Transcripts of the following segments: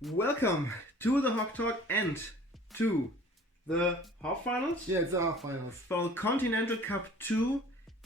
Welcome to the HOGtalk and to the half finals. Yeah, it's the half finals for Continental Cup 2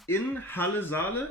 in Halle.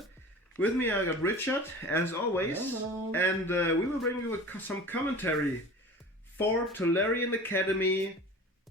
With me I got Richard, as always. Hello. And we will bring you some commentary for Tolarian Academy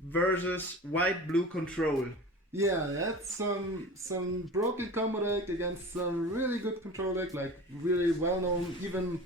versus White Blue Control. Yeah, that's some broken combo deck against some really good control deck, like really well known, even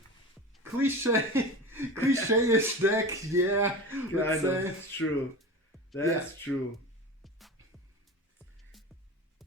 cliche-ish deck. Yeah, let's say. That's true. That's true.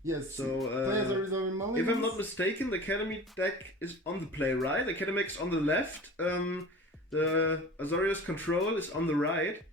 Yes. So players are resolving mulligans. if I'm not mistaken, the Academy deck is on the play, right? The Academy deck is on the left. The Azorius Control is on the right.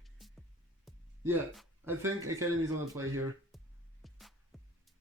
Yeah, I think Academy's on the play here.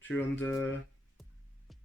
True, and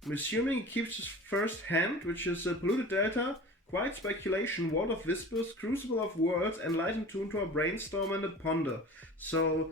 I'm assuming he keeps his first hand, which is Polluted Delta, Quiet Speculation, Wall of Whispers, Crucible of Worlds, Enlightened Toontor, Brainstorm, and a Ponder. So,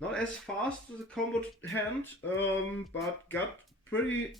not as fast as a combo hand, but got pretty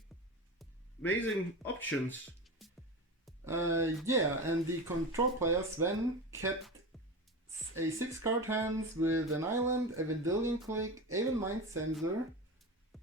amazing options. Yeah, and the control player, Sven, kept a 6-card hands with an Island, a Vendilion Click, Aven Mind Sensor,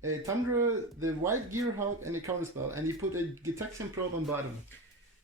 a Tundra, the White Gearhawk, and a Counterspell, and he put a Detection Probe on bottom.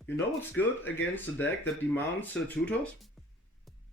You know what's good against a deck that demands tutors?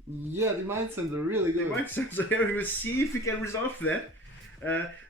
Yeah, the Mind Sensor, really good. The Mind Sensor here, we will see if we can resolve that.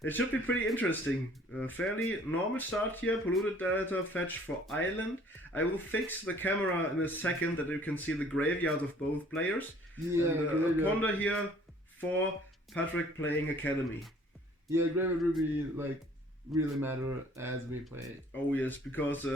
It should be pretty interesting. Fairly normal start here, Polluted Delta, fetch for Island. I will fix the camera in a second that you can see the graveyard of both players. Yeah, and, Ponder here for Patrick playing Academy. Yeah, graveyard will be like really matter as we play. Oh yes, because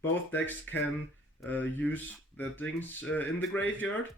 both decks can use the things in the graveyard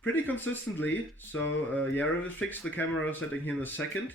pretty consistently. So yeah, I will fix the camera setting here in a second.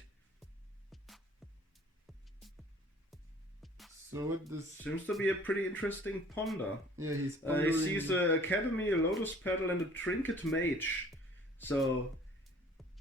So what this seems to be a pretty interesting Ponder. Yeah, he's he sees Academy, a Lotus Petal, and a Trinket Mage. So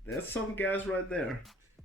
there's some gas right there.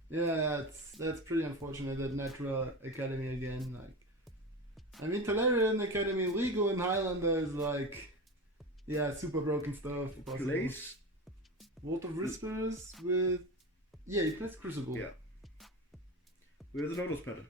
Yeah, that's pretty unfortunate that Natural Academy again. Like, I mean, Tolarian Academy, legal in Highlander is like, yeah, super broken stuff. Plays Vault of Whispers with, yeah, he plays Crucible. Yeah, with the Lotus Petal.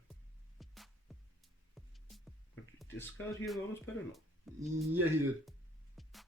But you discard here Lotus Petal? No. Yeah, he did.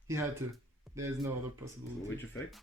He had to. There's no other possibility. For which effect?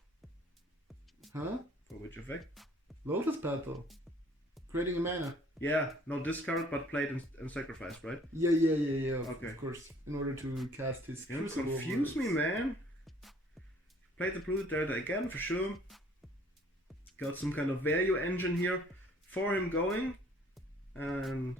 Huh? For which effect? Lotus Petal. Creating a mana. Yeah, no discard, but played and sacrificed, right? Yeah. Okay. Of course, in order to cast his You Crucible. Confuse me, man. Played the Polluted Delta again, for sure. Got some kind of value engine here for him going. And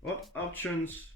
what options?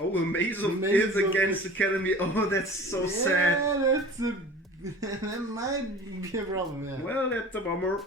Oh, a Maze of Is against Academy. Oh, that's so sad. That might be a problem, yeah. Well, that's a bummer.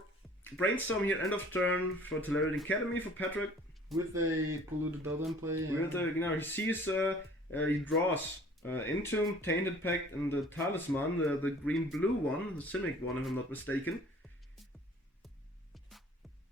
Brainstorm here, end of turn for Tolarian Academy for Patrick. With a Polluted Delta in play. Yeah. With he sees, he draws Entomb, Tainted Pact, and the Talisman, the green-blue one, the Simic one, if I'm not mistaken.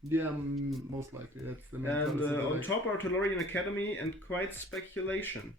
Yeah, most likely. That's the main. And on top are Tolarian Academy and Quiet Speculation.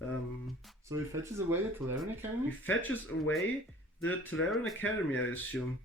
So he fetches away the Tolarian Academy? He fetches away the Tolarian Academy, I assume.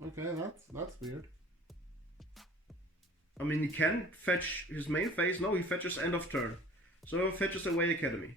Okay, that's weird. I mean, he can fetch his main phase. No, he fetches end of turn. So fetches away Academy.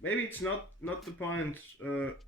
Maybe it's not the point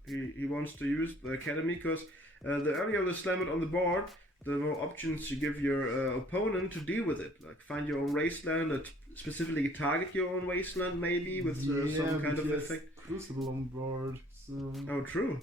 he wants to use the Academy, because the earlier you slam it on the board, the more options you give your opponent to deal with it. Like find your own wasteland, that specifically target your own wasteland, maybe with some kind of effect. Crucible on board. So oh, true.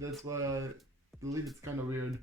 That's why I believe it's kind of weird.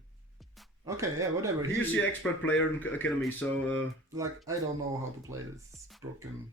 Okay, yeah, whatever. He's the expert player in Academy, so like I don't know how to play this broken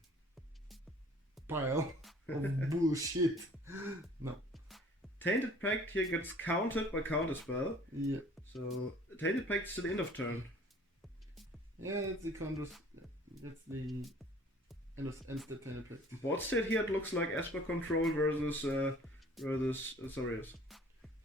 pile of bullshit. No. Tainted Pact here gets countered by Counterspell. Yeah. So Tainted Pact is to the end of turn. Yeah, that's the counters. That's the end step Tainted Pact. Board state here it looks like Esper Control versus Azorius.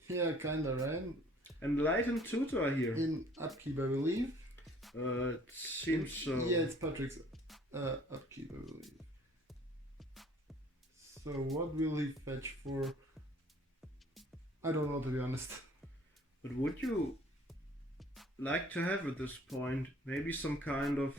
Yeah, kinda, right? And Enlightened Tutor here. In upkeep, I believe. It seems so. Yeah, it's Patrick's upkeep, I believe. So what will he fetch for I don't know, to be honest. But would you like to have at this point maybe some kind of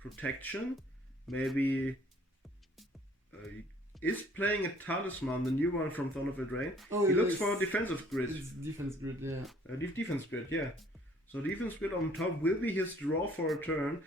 protection? Maybe is playing a talisman, the new one from Dawn of Eldraine. Oh, He looks for a defensive grid. It's defense grid, yeah. Defense grid, yeah. So defense grid on top will be his draw for a turn.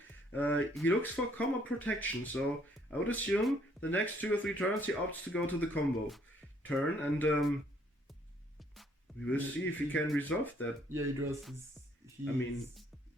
He looks for combo protection, so I would assume the next 2 or 3 turns he opts to go to the combo turn, and we will see if he can resolve that. Yeah, he draws his...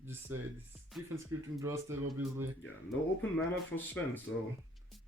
just say this defense grid and draw step, obviously. Yeah, no open mana for Sven, so...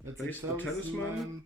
That's place a the talisman.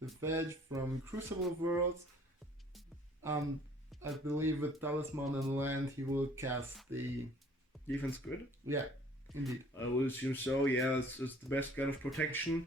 The Fetch from Crucible of Worlds. I believe with Talisman and land he will cast the... Defense grid? Yeah, indeed. I would assume so, yeah, it's the best kind of protection.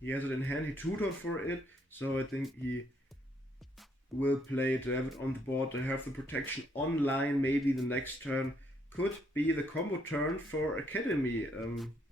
He has it in hand, he tutored for it, so I think he will play it to have it on the board, to have the protection online. Maybe the next turn could be the combo turn for Academy,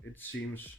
it seems.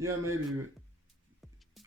Yeah, maybe.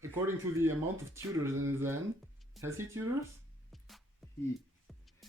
According to the amount of tutors in his hand, has he tutors? He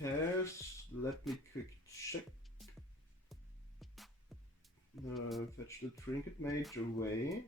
has. Let me quick check. Fetch the Trinket Mage away.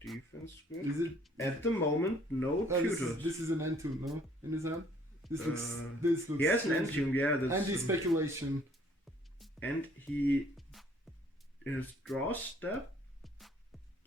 Defense grid. Is it at the moment no tutors? This is an Entomb, no? In his hand? This looks he has an Entomb, yeah. Anti-speculation. And he his draw step.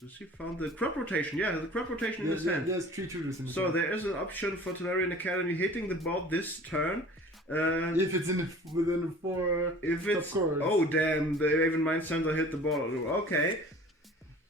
Does he found the crop rotation? Yeah, the crop rotation in his hand. There's 3 tutors in his hand. So hand. there is an option for Tolarian Academy hitting the board this turn. If it's within 4 if it's cards. Oh damn, the Raven Mind Center hit the board. Okay.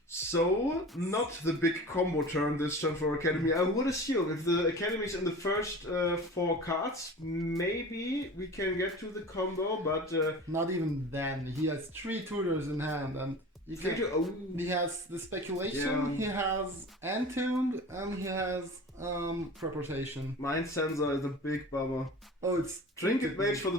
So not the big combo turn this turn for Academy. I would assume if the Academy is in the first 4 cards, maybe we can get to the combo, but not even then. He has 3 tutors in hand, and he has the speculation, he has Entombed, and he has crop rotation. Mind Sensor is a big bummer. Oh, it's Trinket Mage for the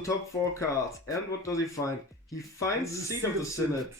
top 4 cards. And what does he find? He finds Seed of the Synod.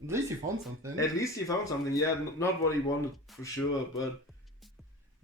At least he found something. At least he found something, yeah. Not what he wanted for sure, but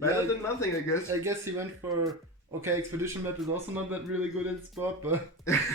better than nothing, I guess. I guess he went for... Okay, Expedition Map is also not that really good at spot, but...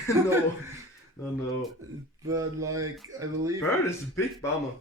No. No. But, like, I believe... Bird is a big bummer.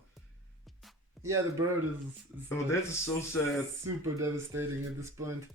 Yeah, the bird is oh, like, that is so sad. Super devastating at this point.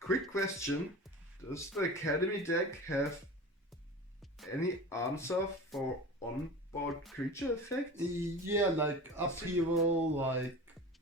Quick question. Does the Academy deck have any answer for on-board creature effects? Yeah, like Upheaval, like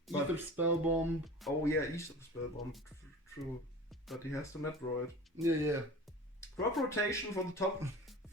Ether Spellbomb. Oh yeah, Ether Spellbomb, true. But he has to net draw it. Yeah. Crop rotation for the top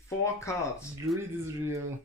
4 cards. Greed is real.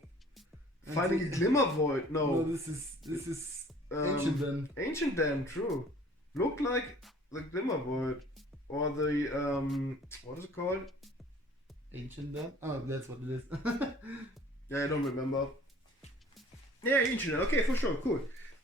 Finding a Glimmer Void, no. No, this is Ancient Den. Ancient Den, true. Look like the Glimmer Void. Or the, what is it called? Ancient Den? Oh, that's what it is. Yeah, I don't remember. Yeah, Ancient Den, okay, for sure, cool.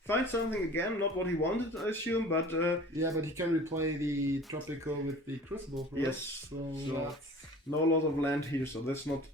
Find something again, not what he wanted, I assume, but... yeah, but he can replay the Tropical with the Crucible for yes, us, so that's... No loss of land here, so that's not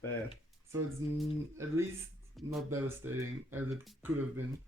bad. So it's at least not devastating as it could have been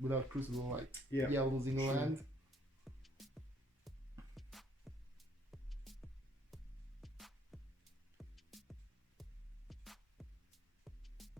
without Crucible, like losing a land.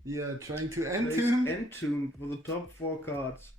Yeah, trying to Entomb. Entomb for the top 4 cards.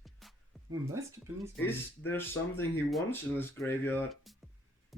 Oh, nice Japanese one. Is there something he wants in his graveyard?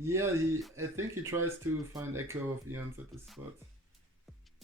Yeah, I think he tries to find Echo of Eons at this spot.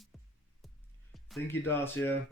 I think he does, yeah.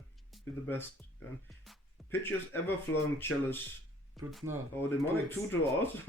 Be the best. Pitches Everflowing Chalice. Puts not. Oh, Demonic Tutor also.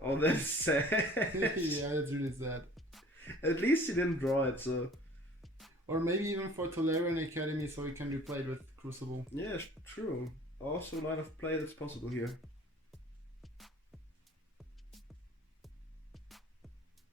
Oh, that's sad. Yeah, that's really sad. At least he didn't draw it, so. Or maybe even for Tolarian Academy so he can replay it with Crucible. Yeah, true. Also line of play that's possible here.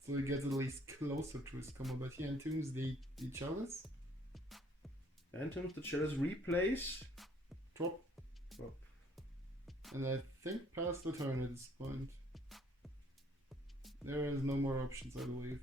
So he gets at least closer to his combo, but he entombs the Chalice. Entombs the Chalice, replays. Drop. And I think pass the turn at this point. There is no more options, I believe.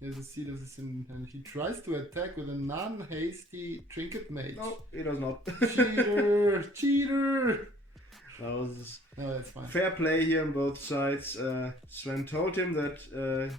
He has a Seed of the Sin, and he tries to attack with a non-hasty Trinket Mage. No, he does not. Cheater! Cheater! No, this is No, that's fine. fair play here on both sides. Sven told him that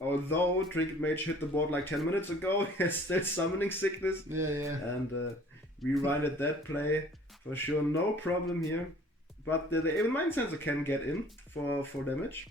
although Trinket Mage hit the board like 10 minutes ago, he has still summoning sickness. Yeah, yeah. And we rewinded that play for sure, no problem here. But the Even Mind Sensor can get in for damage.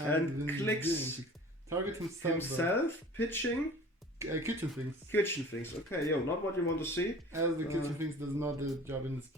And clicks target himself pitching kitchen things. kitchen things. Okay, yo, not what you want to see. As the kitchen things does not do the job in this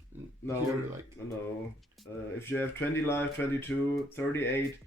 No, here, like. no. If you have 20 life, 22, 38,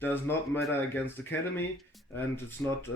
does not matter against Academy, and it's not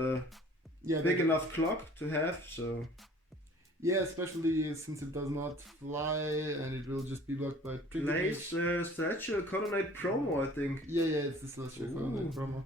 big enough clock to have. So yeah, especially since it does not fly and it will just be blocked by plays Celestial Coordinate promo, I think. Yeah, it's the Celestial Coordinate promo.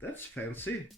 That's fancy.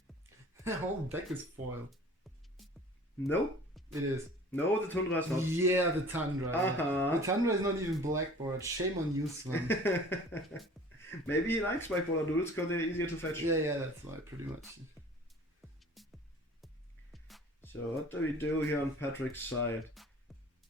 The whole deck is foil. Nope. It is. No, the Tundra is not. Yeah, the Tundra. Uh-huh. The Tundra is not even blackboard. Shame on you, Sven. Maybe he likes bipolar duels because they're easier to fetch. Yeah, that's why, pretty much. So what do we do here on Patrick's side?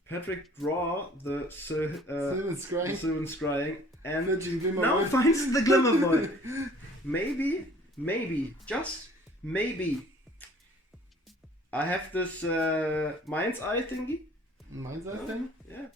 Patrick draw the Sylvan Scrying and now now finds the Glimmer Void. Maybe, just maybe. I have this Mind's Eye thingy. Mind's Eye thing? Yeah.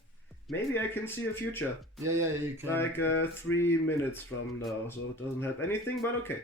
Maybe I can see a future. Yeah, you can. Like 3 minutes from now, so it doesn't have anything, but okay.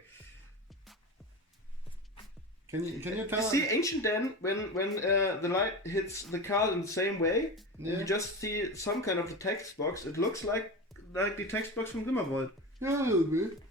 Can you tell? You see Ancient Den when the light hits the card in the same way, you just see some kind of the text box. It looks like the text box from Glimmervoid. Yeah, a little bit.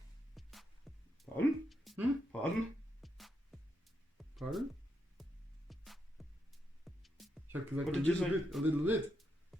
Pardon? Pardon? Ich hab gesagt, What a did you little say? bit. A little bit.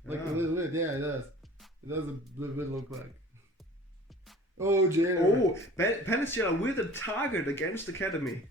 Like a little bit, yeah, it does. It does a little bit look like. Oh, Jailer. Oh, Peninsula with a target against Academy.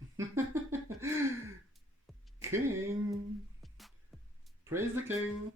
King. Praise the king.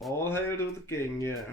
All hail to the king, yeah.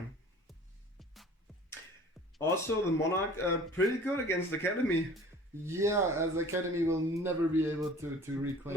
Also, the Monarch pretty good against Academy. Yeah, as Academy will never be able to reclaim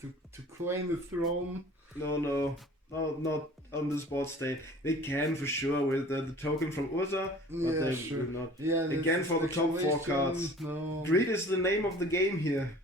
to claim the throne. No, not on this board state. They can for sure with the token from Urza, but they will not. Yeah, again for the top 4 cards. No. Greed is the name of the game here.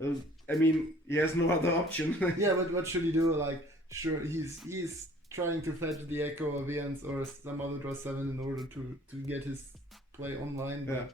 I mean, he has no other option. Yeah, but what should he do? Like, sure, he's trying to fetch the Echo of Ians or some other draw 7 in order to get his play online. But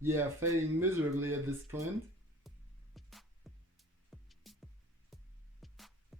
yeah, failing miserably at this point.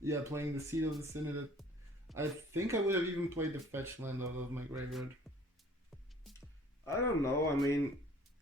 Yeah, playing the Seed of the Synod. I think I would have even played the fetch land out of my graveyard. I don't know. I mean,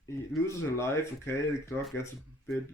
he loses a life. Okay, the clock gets a bit.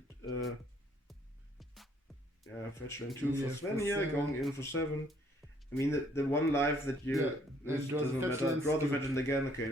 Fetch land 2 for Sven here, going in for 7. I mean, the one life that you doesn't matter. Draw the fetch land again. Okay,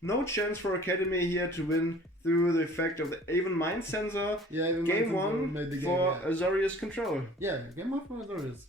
no chance for Academy here to win through the effect of the Even Mind Sensor. Yeah, even game 1 for Azorius control. Yeah, game 1 for Azorius.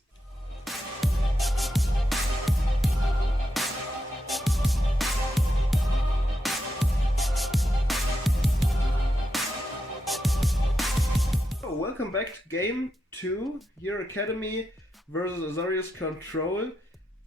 So, welcome back to game 2 here, Academy versus Azorius control.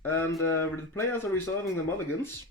And the players are resolving the mulligans.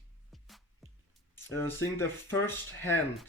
Seeing the first hand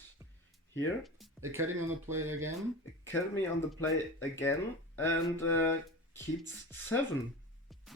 here. Academy on the play again. Academy on the play again, and keeps 7.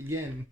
Again.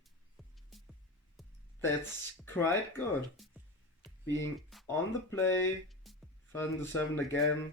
That's quite good. Being on the play, finding the 7 again.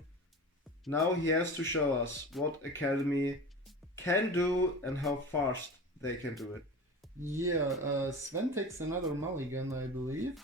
Now he has to show us what Academy can do and how fast they can do it. Yeah, Sven takes another mulligan, I believe.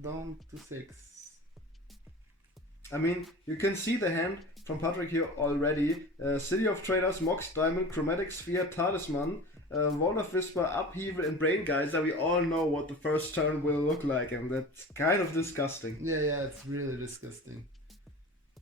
Down to 6. I mean, you can see the hand from Patrick here already. City of Traders, Mox Diamond, Chromatic Sphere, Talisman, Wall of Whisper, Upheaval, and Brain Geyser. We all know what the first turn will look like, and that's kind of disgusting. Yeah, it's really disgusting.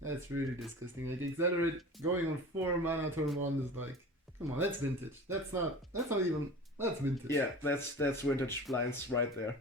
That's really disgusting. Like, Accelerate going on 4 mana turn 1 is like, come on, that's vintage. That's vintage. Yeah, that's vintage blinds right there.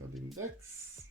Cutting decks.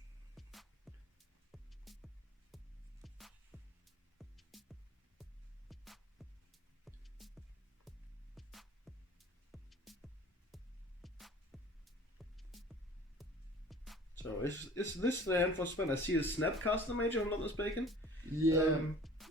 So is this the hand for Sven? I see a Snapcaster Mage, if I'm not mistaken. Yeah,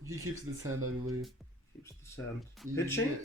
he keeps the sand, I believe. Keeps the sand. Pitching? Yeah,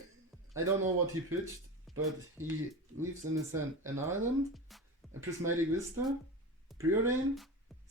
I don't know what he pitched, but he leaves in the sand an island, a prismatic vista, preordain,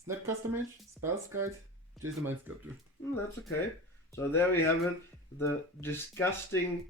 Snapcaster Mage, Spell's Guide, Jason Mind Sculptor. That's okay. So there we have it. The disgusting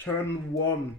turn 1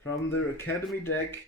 from the Academy deck.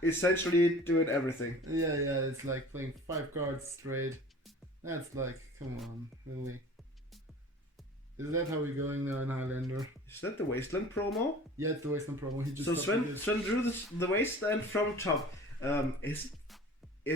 Essentially doing everything. Yeah, it's like playing 5 cards straight. That's like, come on, really. Is that how we're going now in Highlander? Is that the Wasteland promo? Yeah, it's the Wasteland promo. He just so Sven drew the Wasteland from top. Is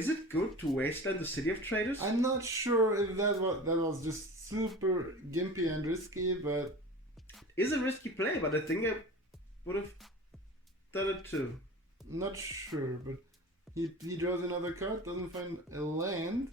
it good to Wasteland the City of Traders? I'm not sure if that was just super gimpy and risky, but... It's a risky play, but I think I would have done it too. Not sure, but he draws another card, doesn't find a land.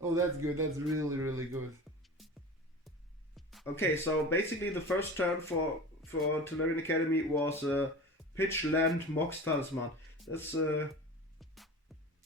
Oh, that's good. That's really, really good. Okay, so basically the first turn for Tolarian Academy was pitch land Mox Talisman. That's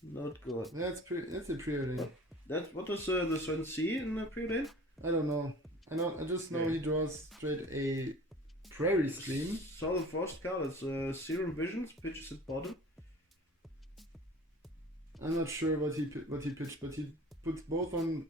not good. That's a preordain. What does the Sven see in the preordain? I don't know. I just know he draws straight a Prairie Stream. So the first card is Serum Visions, pitches at bottom. I'm not sure what he pitched, but he puts both on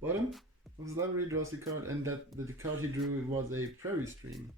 bottom of his library, draws the card, and the card he drew was a Prairie Stream.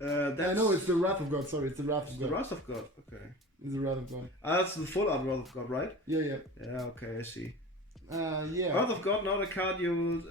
I know it's the Wrath of God. Sorry, it's the Wrath of God. The Wrath of God. Okay. It's the Wrath of God. That's the full art Wrath of God, right? Yeah. Yeah. Okay, I see. Yeah. Wrath of God, not a card you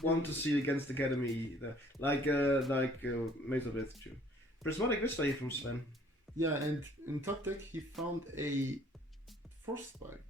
want to see against Academy, like Maze of Death too. Prismatic Vista here from Sven. Yeah, and in top deck he found a Force Spike,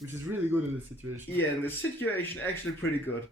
which is really good in this situation. Yeah, in this situation, actually pretty good.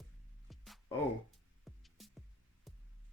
Oh.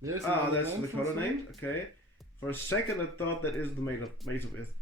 That's the color name. Okay. For a second, I thought that is the Maze of Ith.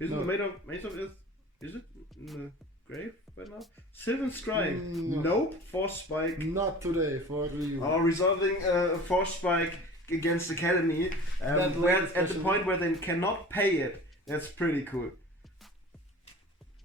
Isn't the Maze of Ith? Is it in the grave right now? Sylvan Strike. Nope. Force Spike. Not today for you. Oh, resolving a Force Spike against Academy. At the point where they cannot pay it. That's pretty cool.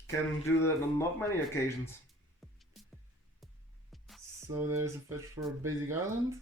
Can do that on not many occasions. So there's a fetch for Basic Island.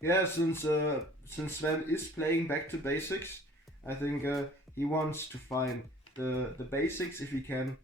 Yeah, since Sven is playing back to basics, I think he wants to find the basics if he can.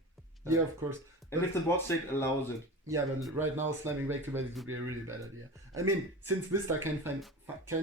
Yeah, of course. And if the bot state allows it. Yeah, but right now slamming back to basics would be a really bad idea. I mean, since Vista can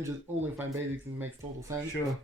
just only find basics, it makes total sense. Sure.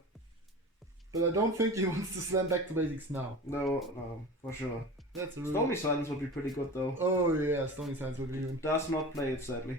But I don't think he wants to slam back to basics now. No, for sure. That's a really... Stormy Silence would be pretty good though. Oh yeah, Stormy Silence would be good. Does not play it sadly.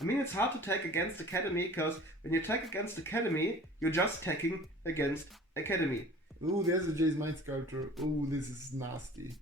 I mean, it's hard to tag against Academy, because when you tag against Academy, you're just tagging against Academy. Ooh, there's a Jace Mind Sculptor. Ooh, this is nasty.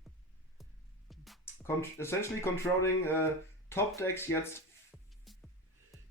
Essentially controlling top decks yet.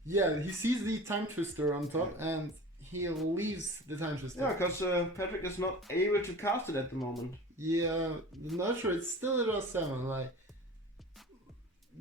Yeah, he sees the Time Twister on top and he leaves the Time Twister. Yeah, because Patrick is not able to cast it at the moment. Yeah, not sure. It's still a 7. Like,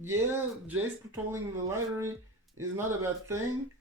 yeah, Jace controlling the library is not a bad thing,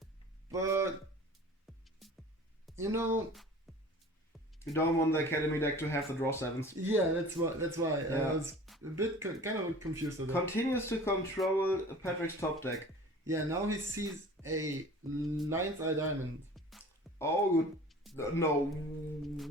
but you know, you don't want the Academy deck to have the draw 7s. Yeah, that's why. Yeah. I was a bit kind of confused with that. Continues to control Patrick's top deck. Yeah, now he sees a Lion's Eye Diamond. Oh no!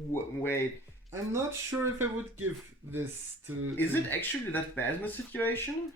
Wait. I'm not sure if I would give this to... Is it actually that bad in the situation?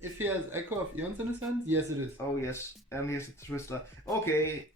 If he has Echo of Eons in his hand? Yes, it is. Oh, yes. And he has a Twister. Okay.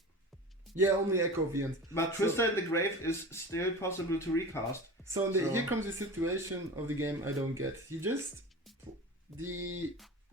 Yeah, only Echo of Eons. But Twister in the grave is still possible to recast. So here comes the situation of the game I don't get. He just...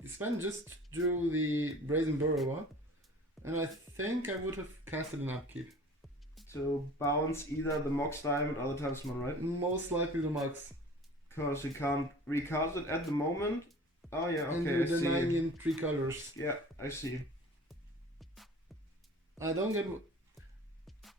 Sven just drew the Brazen Burrower. And I think I would have casted an upkeep. To bounce either the Mox Diamond or the Talisman, right? Most likely the Mox. Because you can't recast it at the moment. Oh yeah, okay, and you're denying in 3 colors. Yeah, I see. I don't get...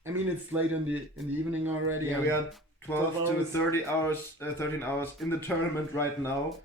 I mean, it's late in the evening already. Yeah, we are 12 to 30 hours, 13 hours in the tournament right now.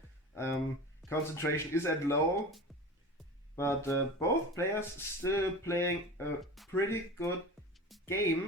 Concentration is at low. But both players still playing a pretty good game,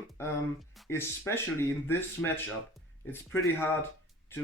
especially in this matchup, it's pretty hard to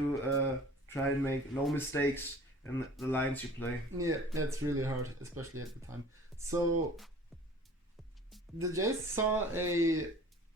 try and make no mistakes in the lines you play. Yeah, that's really hard, especially at the time. So the Jays saw a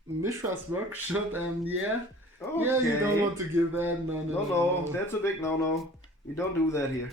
Mishra's workshop, and yeah, you don't want to give that. No. That's a big no. We don't do that here.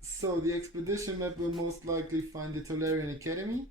So the expedition map will most likely find the Tolarian Academy.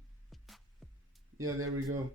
Yeah, there we go.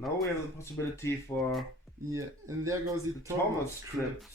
Now we have the possibility for and there goes the Thomas script.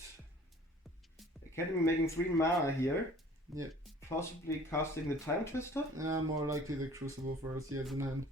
Academy making 3 mana here. Yeah. Possibly casting the Time Twister? More likely the Crucible for us, yes, in hand.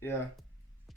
Yeah.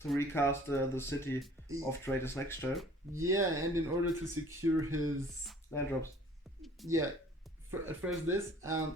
To recast the City of Traitors next turn. Yeah, and in order to secure his land drops. Yeah. First this, and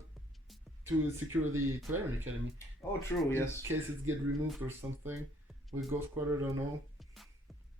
to secure the Tolarian Academy. Oh, true, yes. In case it get removed or something. With Ghost Quarter, don't know.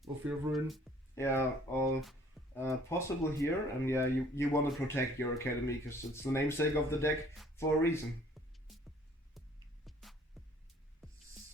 Or Fear of Ruin. Yeah, all possible here. And yeah, you want to protect your Academy because it's the namesake of the deck for a reason.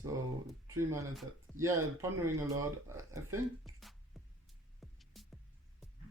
So, 3 mana tap. Yeah, pondering a lot. I think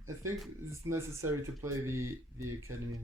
it's necessary to play the Academy,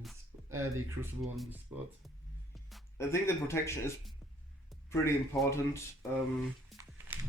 the Crucible on the spot. I think the protection is pretty important.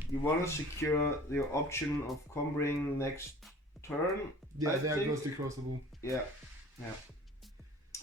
You want to secure the option of combering next turn. Yeah, there goes the Crucible. Yeah.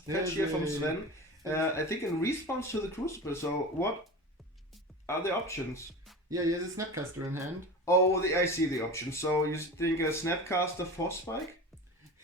Fetch here from Sven. I think in response to the Crucible. So what are the options? Yeah, he has a Snapcaster in hand. Oh, I see the option. So you think a Snapcaster Force Spike?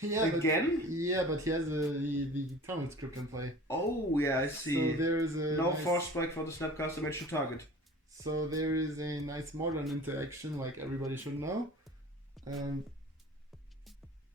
Yeah, again? But he has the Torment script in play. Oh, yeah, I see. So there is a no Force Spike for the Snapcaster match to target. So there is a nice modern interaction, like everybody should know.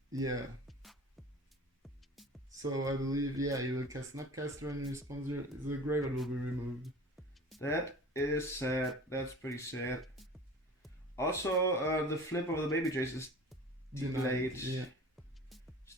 Yeah. So I believe, you will cast Snapcaster and in response the Graveyard will be removed. That is sad. That's pretty sad. Also, the flip of the Baby Jace is delayed. Yeah.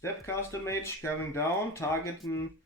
Stepcaster Mage coming down, targeting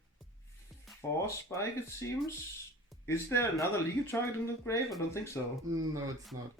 Force Spike, it seems. Is there another legal target in the grave? I don't think so. No, it's not.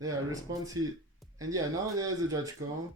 Yeah, response he... And yeah, now there's a judge call.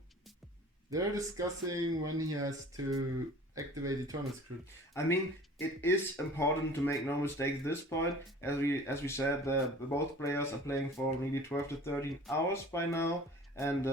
They're discussing when he has to activate the Torment script. I mean, it is important to make no mistake at this point. As we said, both players are playing for nearly 12 to 13 hours by now. And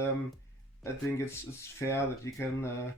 I think it's fair that you can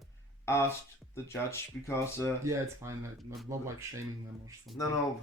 ask the judge because... yeah, it's fine. Not like shaming them or something. No.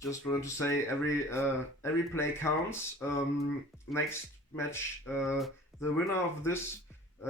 Just wanted to say every play counts. Next match, the winner of this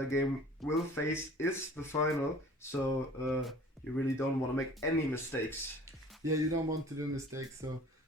game will face is the final. So you really don't want to make any mistakes. Yeah, you don't want to do mistakes.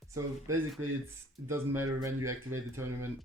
So basically, it doesn't matter when you activate the tournament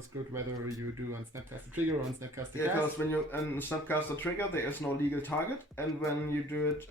script, whether you do on Snapcaster Trigger or on Snapcaster Cast. Yeah, because when you on Snapcaster Trigger, there is no legal target, and when you do it.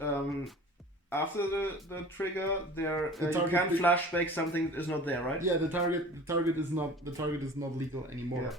After the trigger, you can flashback something that is not there, right? Yeah, the target is not legal anymore.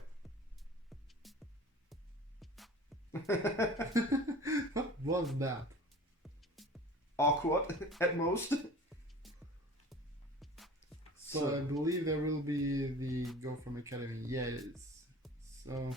Yeah. What was that? Awkward at most. So I believe there will be the go from Academy. Yeah, it is. So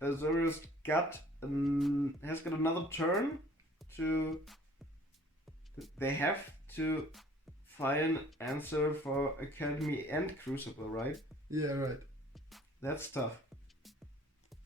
Azorius has got another turn to... They have to find an answer for Academy and Crucible, right? Yeah, right. That's tough.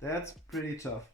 That's pretty tough.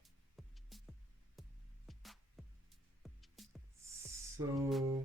So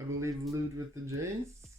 I believe loot with the Jays.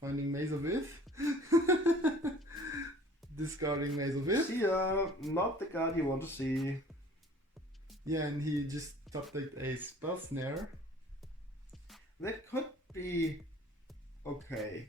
Finding Maze of Ith. Discarding Maze of Ith. See ya, not the card you want to see. Yeah, and he just top-decked a Spell Snare. That could be okay.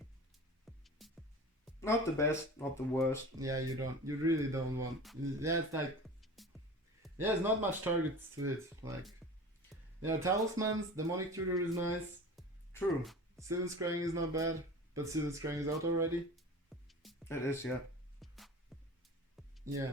Not the best, not the worst. Yeah, you really don't want. That's like, there's not much targets to it. Like, there are Talismans, Demonic Tutor is nice. True. Sylvan Scrying is not bad, but Sylvan Scrying is out already. It is, yeah. Yeah.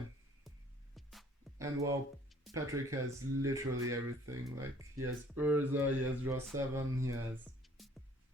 And well, Patrick has literally everything. Like, he has Urza, he has draw 7, he has...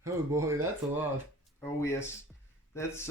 Oh boy, that's a lot. Oh yes, that's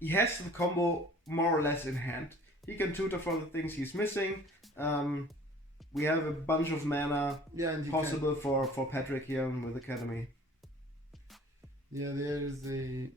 he has the combo more or less in hand. He can tutor for the things he's missing. We have a bunch of mana Yeah, and he possible for Patrick here with Academy. Yeah, there's a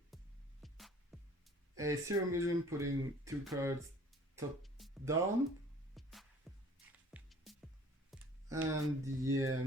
Zero Museum putting 2 cards top down. And yeah,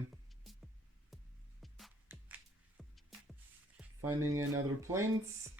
finding another planes,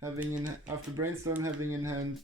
having in after brainstorm, having in hand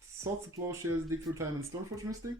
Salt Explosives, Dig Through Time, and Stormforge Mystic.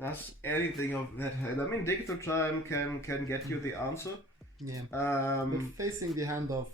Does anything of that hand? I mean, Dig Through Time can get you the answer. Yeah. But facing the hand of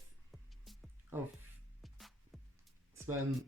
Sven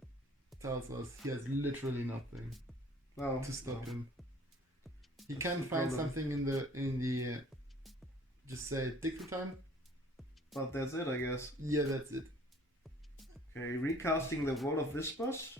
tells us he has literally nothing to stop him. He can find something in the just say Dig Through Time. But that's it, I guess. Yeah, that's it. Okay, recasting the Wall of Whispers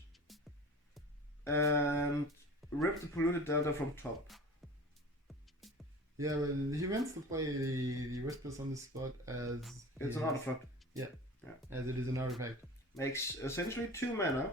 and rip the Polluted Delta from top. Yeah, well, he wants to play the Whispers on the spot as... It's an artifact. Yeah, as it is an artifact. Makes essentially 2 mana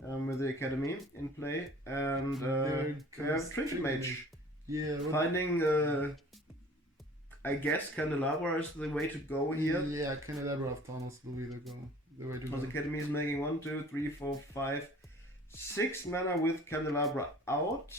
with the Academy in play, and we have Trinket Mage. Yeah, finding, I guess, Candelabra is the way to go here. Yeah, Candelabra of Thanos will be the way to go. The Academy is making 1, 2, 3, 4, 5, 6 mana with Candelabra out.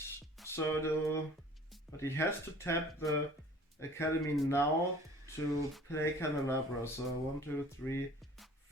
But he has to tap the Academy now to play Candelabra. So 1, 2, 3,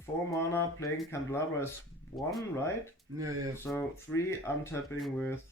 4 mana. Playing Candelabra is 1, right? Yeah. So 3 untapping with.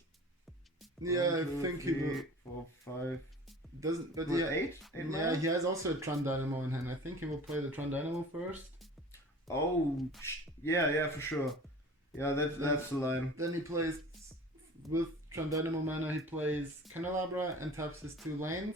Yeah, 1, 2, I think 3, he will 4, 5. Doesn't, but yeah, yeah, 8 yeah, mana? he has also a Tron Dynamo in hand. I think he will play the Tron Dynamo first. Oh, yeah, for sure. Yeah, that's the line. Then he plays with Tron Dynamo mana. He plays Candelabra and taps his 2 lanes.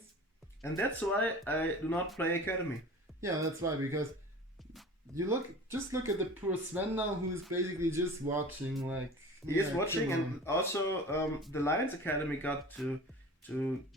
And that's why I do not play Academy. Yeah, that's why, because just look at the poor Sven now, who's basically just watching. Like, he is watching, and also the Lions Academy got to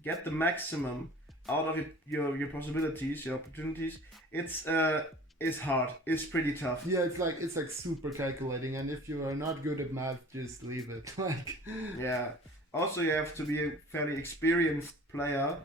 get the maximum out of your possibilities, your opportunities. It's hard. It's pretty tough. Yeah, it's like super calculating, and if you are not good at math, just leave it. Like, yeah. Also, you have to be a fairly experienced player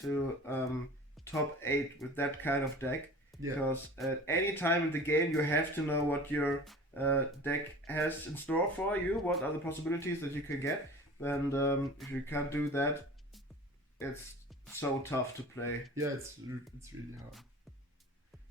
to top 8 with that kind of deck. Yeah. Because at any time in the game, you have to know what your deck has in store for you. What are the possibilities that you can get? And if you can't do that, it's so tough to play. Yeah, it's really hard.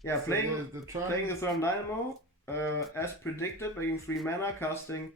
Yeah, so playing the Tron Dynamo, as predicted, making 3 mana, casting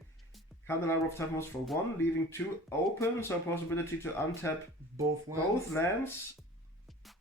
Candelabra of Tatmos for 1, leaving 2 open, so possibility to untap both lands.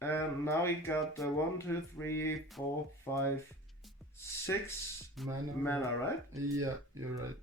And now he got 1, 2, 3, 4, 5, 6 mana, right? Yeah, you're right.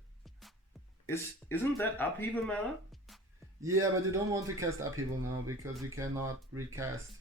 Isn't that upheaval mana? Yeah, but you don't want to cast upheaval now because you cannot recast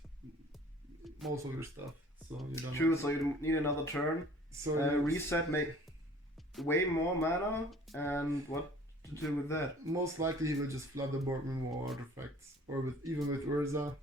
most of your stuff. So you don't. True. So you need another turn. So reset, make way more mana, and what to do with that? Most likely he will just flood the board with more artifacts, or even with Urza.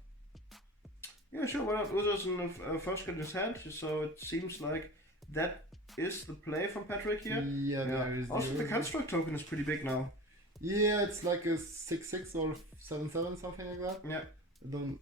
Yeah, sure. Why not? Urza's in the first card in his hand, so it seems like that is the play from Patrick here. Yeah. There is also, the construct token is pretty big now. Yeah, it's like a 6/6 or 7/7, something like that. Yeah.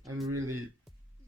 I'm really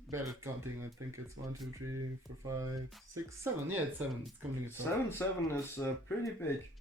bad at counting. I think it's 1, 2, 3, 4, 5, 6, 7. Yeah, it's 7. It's counting itself. 7/7 is pretty big.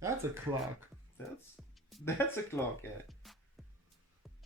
That's a clock. That's a clock, yeah.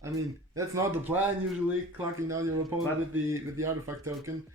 I mean, that's not the plan usually, clocking down your opponent with the artifact token.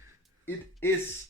It is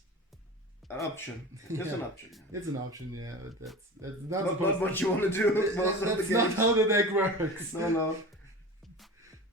an option. It's an option. It's an option, yeah. But that's not what you want to do. That's not how the deck works. No.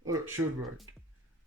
Or it should work.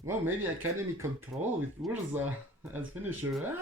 Well, maybe Academy Control with Urza as finisher.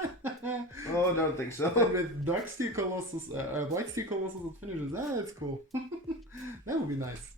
Oh, don't think so. And with Dark Steel Colossus, White Steel Colossus as finishers. That's cool. That would be nice.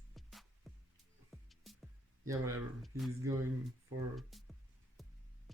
Yeah, whatever. He's going for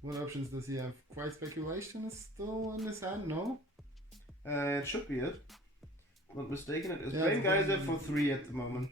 What options does he have? Quiet Speculation is still in his hand, no? It should be it. Not mistaken, it is Yeah, Brain it's Geyser Brain- for 3 at the moment.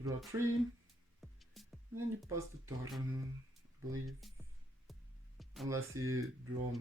Draw 3. And then you pass the turn, I believe. Unless you draw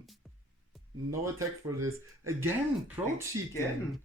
no attack for this. Again, pro cheating. Again.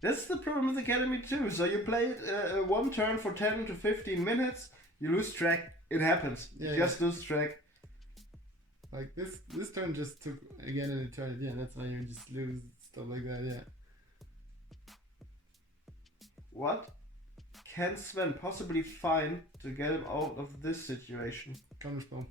That's the problem with Academy too. So you play it one turn for 10 to 15 minutes, you lose track. It happens. Yeah, You just lose track. Like this turn just took again an eternity. Yeah, that's why you just lose stuff like that. Yeah. What can Sven possibly find to get him out of this situation? Counterspell.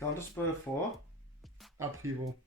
Counterspell 4? Upheaval.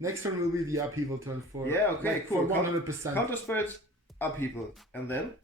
Next turn will be the upheaval turn for. Yeah, okay, like, cool. For 100%. Counterspells, upheaval. And then?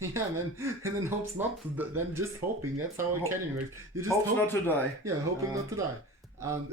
Yeah, and then hopes not to. Then just hoping. That's how Academy works. You just Hopes hope not to die. Yeah, hoping not to die. And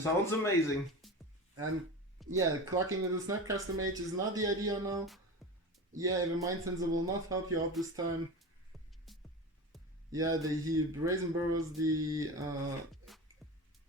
Sounds amazing. And yeah, clocking with the Snapcaster Mage is not the idea now. Yeah, the Mind Sensor will not help you out this time. Yeah, he Brazen Burrows the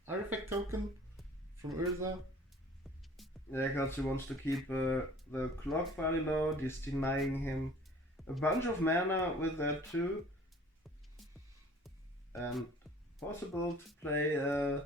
artifact token from Urza. Yeah, because he wants to keep the clock fairly low. He's denying him a bunch of mana with that too. And possible to play the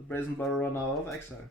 Brazen Burrower now of Exile.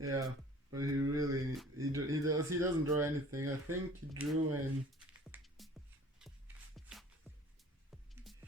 Yeah, but he doesn't draw anything. I think he drew in.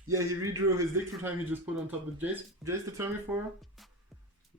Yeah, he redrew his Dick through time. He just put on top of Jace the turn before.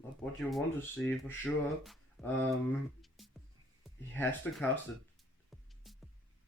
Not what you want to see for sure. He has to cast it,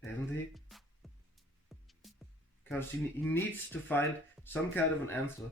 hasn't he? Because he needs to find some kind of an answer.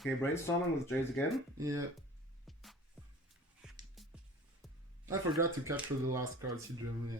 Okay, brainstorming with Jace again. Yeah. I forgot to capture the last cards he drew. Yeah.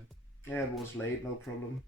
Yeah, it was late, no problem.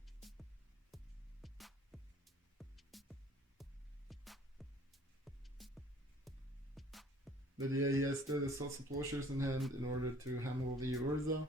But yeah, he has still the Soul's Plowshares in hand in order to handle the Urza.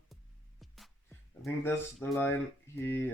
I think that's the line he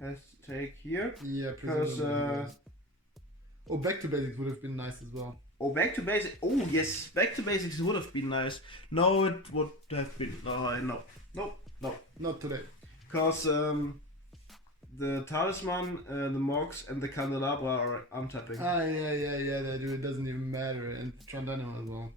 has to take here. Yeah, Because oh, Back to Basics would have been nice as well. oh, back to basics. Oh yes, back to basics would have been nice. No, it would have been no. Not today. Because the talisman, the Mox, and the candelabra are untapping. Yeah, they do. It doesn't even matter. And Trondheim as well.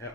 Yeah.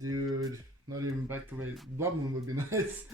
Dude, not even Back to Basics. Blood Moon would be nice.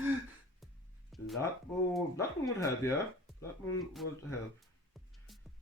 Blood Moon would help, yeah. Blood Moon would help.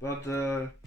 But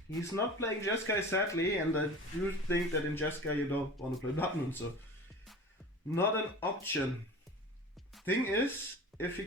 he's not playing Jeskai sadly, and I do think that in Jeskai you don't want to play Blood Moon, so not an option. Thing is, if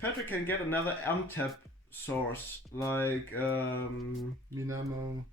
Patrick can get another untap source like Minamo,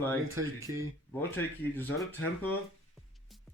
like Voltaic Key. Voltaic Key, Deserted Temple,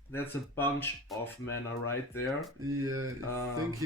that's a bunch of mana right there. Yeah, I think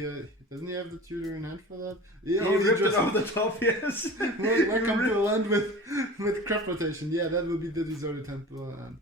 doesn't he have the tutor in hand for that? Yeah, he ripped it off the top, yes. Welcome to the land with crap rotation. Yeah, that will be the Deserted Temple. And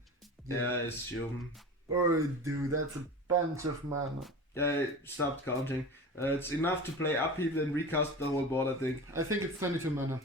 yeah, I assume. Oh, dude, that's a bunch of mana. Yeah, I stopped counting. It's enough to play upheaval and recast the whole board, I think. I think it's 22 mana.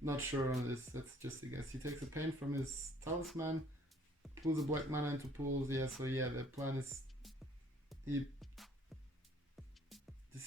Not sure on this. That's just a guess. He takes a pain from his talisman, pulls a black mana into pools. Yeah, so yeah, the plan is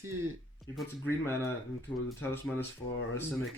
He puts a green mana into the talisman is for a Simic.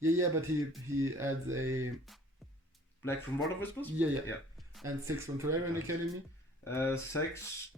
Yeah, but he adds a Black from Water Whispers? Yeah. And 6 from Terrarian Academy. 6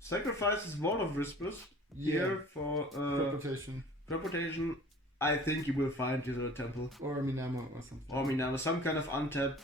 sacrifices Wall of Whispers Yeah. for Teleportation. teleportation. I think you will find either a temple Or Minamo or something. or Minana, some kind of untapped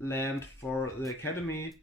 land for the academy.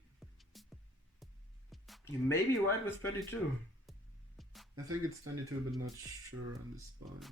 You may be right with 22. I think it's 22, but not sure on this point.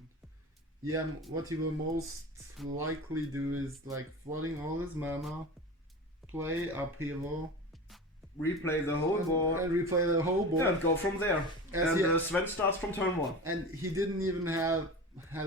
Yeah, what he will most likely do is like flooding all his mana, play upheaval, Replay the whole board. and replay the whole board. Yeah, and go from there. As And he- Sven starts from turn 1. And he didn't even had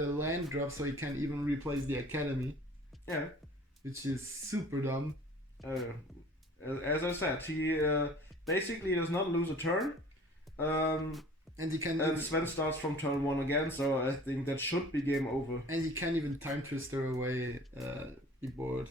a land drop, so he can't even replace the academy, Yeah. which is super dumb. As I said, he basically does not lose a turn. And he can. And Sven starts from turn 1 again, so I think that should be game over. And he can't even time twister away the board.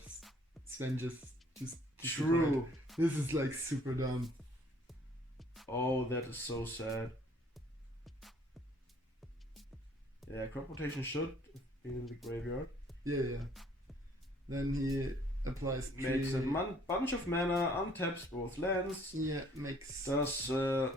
Sven just True. This is like super dumb. Oh, that is so sad. Yeah, crop rotation should be in the graveyard. Yeah. Then he applies Makes a bunch of mana, untaps both lands. Yeah, makes. Does the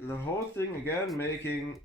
whole thing again, making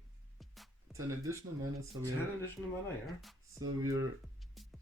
10 additional mana. So 10 additional mana, yeah. So we're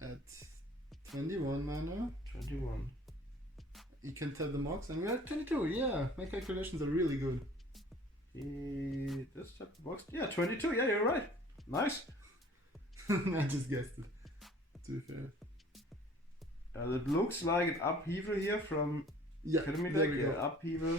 at 21 mana. 21. You can tap the box, and we're at 22. Yeah, my calculations are really good. He does tap the box. Yeah, 22. Yeah, you're right. Nice. I just guessed it. To be fair. It looks like an upheaval here from Academy Deck. Yeah, upheaval.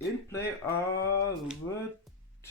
In play are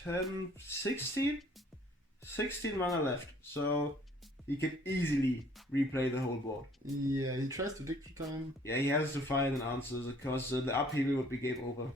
10, 16? 16 mana left. So he can easily replay the whole board. Yeah, he tries to Victory Time. Yeah, he has to find an answer because the upheaval would be game over.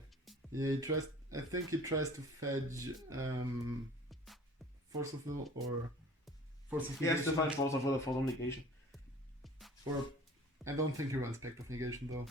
Yeah, he tries. I think he tries to fetch Force of Will or Force of Negation. He has to find Force of Will or Force of Negation. Or I don't think he runs Pact of Negation though.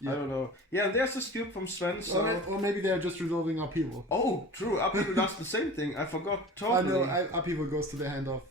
Yeah. I don't know. Yeah, there's a scoop from Sven. So... Or maybe they're just resolving Upheaval. Oh, true. Upheaval does the same thing. I forgot totally. I know. Upheaval goes to the hand of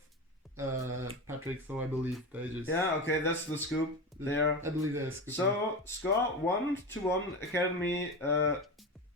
Patrick, so I believe they just. Yeah, okay, that's the scoop there. I believe there's scoop. So, score 1-1 Academy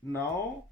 now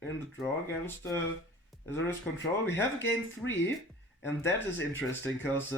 in the draw against Azorius Control. We have a game 3, and that is interesting because,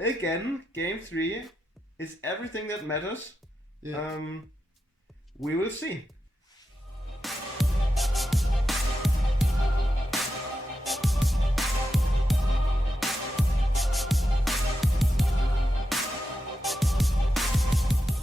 again, game 3 is everything that matters. Yeah. We will see.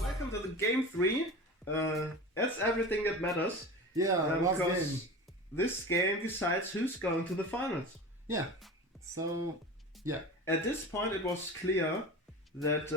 Welcome to the game 3. That's everything that matters. Yeah, last game. This game decides who's going to the finals. Yeah. So, yeah. At this point, it was clear that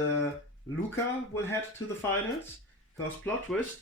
Luca will head to the finals because plot twist.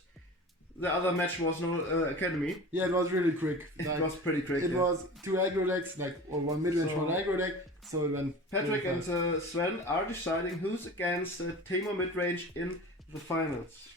The other match was no Academy. Yeah, it was really quick. It was pretty quick. It was 2 aggro decks, or 1 mid-range, 1 aggro deck. So it went. Patrick and Sven are deciding who's against Tamo midrange in the finals.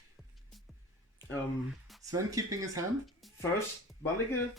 Sven keeping his hand. First, Mulligan.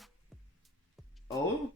Oh,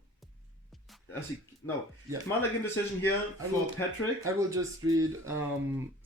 no. Yeah. Mulligan decision here for Patrick. I will just read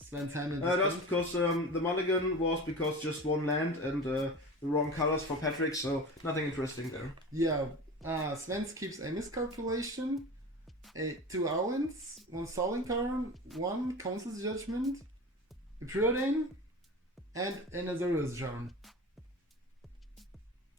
Sven's hand. That's because the Mulligan was because just 1 land and the wrong colors for Patrick, so nothing interesting there. Yeah. Sven keeps a miscalculation, 2 Owlins, 1 Stalling Tower, 1 Council's Judgment, a Preordain, and an Azorius Charm.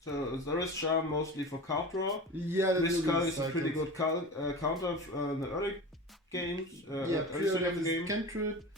So Azorius Charm mostly for card draw. Yeah, this card is a pretty good counter in the early games. Preordain is cantrip,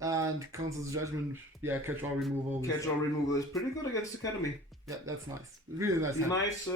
and Council's Judgment. Yeah, catch-all removal. Catch-all removal is pretty good against Academy. Yeah, that's nice. Really nice. Nice.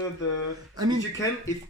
If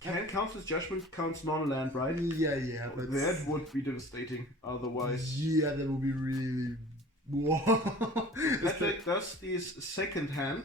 Council's Judgment counts non-land, right? Yeah. But that would be devastating. Otherwise. Yeah, that would be really. Whoa. Patrick does this second hand.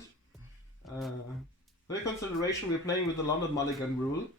For consideration, we're playing with the London Mulligan rule,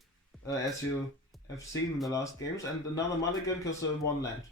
as you have seen in the last games, and another Mulligan because 1 land.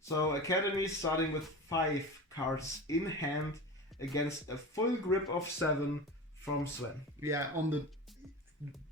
So Academy starting with 5 cards in hand against a full grip of 7 from Sven. Yeah,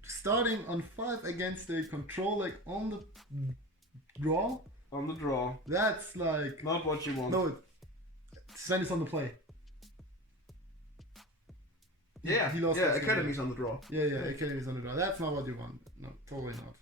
starting on 5 against a control like on the draw. On the draw. That's like not what you want. No, Sven is on the play. Yeah, he lost Academy's on the draw. Yeah, Academy's on the draw. That's not what you want. No, totally not.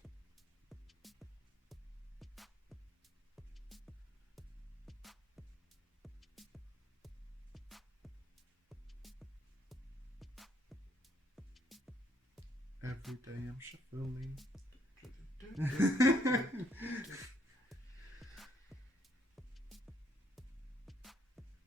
Every day I'm shuffling.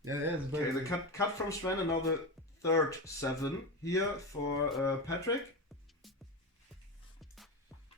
It's very the cut from Sven, and now the third 7 here for Patrick.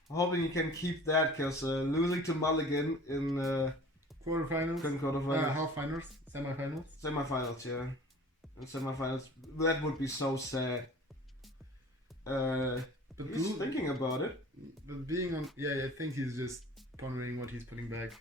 Hoping he can keep that because losing to Mulligan in quarterfinals, half finals, semifinals. Semifinals, yeah. in semifinals. That would be so sad. But he's thinking about it. But being on, I think he's just pondering what he's putting back.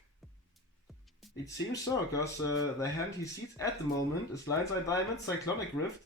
It seems so, because the hand he sees at the moment is Lionside Diamond, Cyclonic Rift,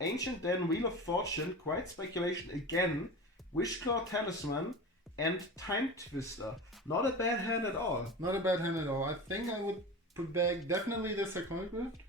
Ancient Den, Wheel of Fortune, Quiet Speculation again, Wishclaw Talisman, and Time Twister. Not a bad hand at all. Not a bad hand at all. I think I would put back definitely the Cyclonic Rift.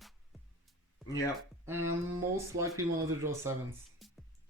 Yeah. And most likely one of the draw 7s.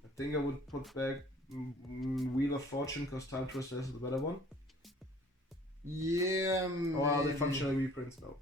I think I would put back Wheel of Fortune, because Time Twister is the better one. Yeah, Or are they functional reprints? No.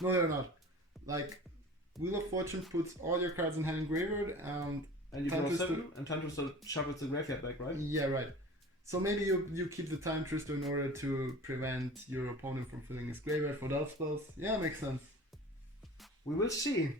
No, they're not. Like, Wheel of Fortune puts all your cards in hand in graveyard, and you draw 7, and Time Twister shuffles the graveyard back, right? Yeah, right. So maybe you keep the Time Twister in order to prevent your opponent from filling his graveyard for delve spells. Yeah, makes sense. We will see.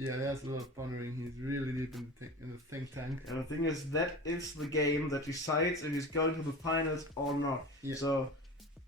Yeah, there's a lot of pondering. He's really deep in the think tank. And the thing is, that is the game that decides if he's going to the finals or not. Yeah. So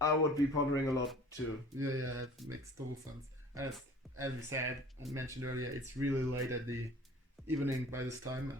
I would be pondering a lot too. Yeah, it makes total sense. As we said and mentioned earlier, it's really late at the evening by this time.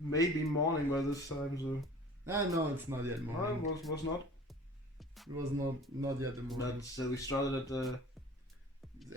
Maybe morning by this time. So. No, it's not yet morning. No, it was not. It was not yet the morning. But we started at the.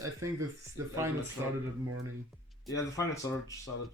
I think the final started at morning. Yeah, the final started in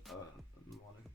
the morning.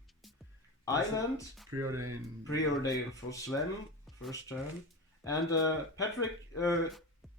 Island preordained for Sven first turn, and Patrick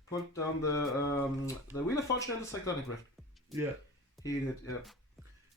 put down the Wheel of Fortune and the Cyclonic Rift. Yeah, he did. Yeah.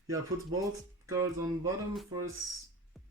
Yeah, puts both cards on bottom for his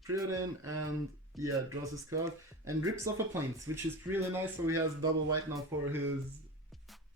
preordain, and draws his card and rips off a plains, which is really nice. So he has double white now for his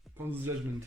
opponent's judgment.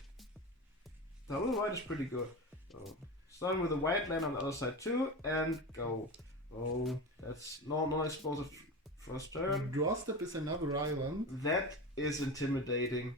Double white is pretty good. So, starting with a white land on the other side too, and go. Oh, that's non-explosive first turn. Draw step is another island. That is intimidating.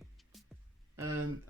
And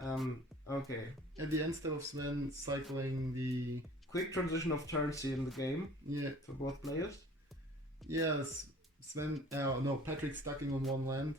okay. At the end step of Sven cycling the quick transition of turn C in the game. Yeah. For both players. Yes. Patrick stacking on one land.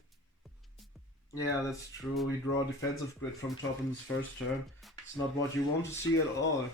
Yeah, that's true. We draw a defensive grid from top in his first turn. It's not what you want to see at all.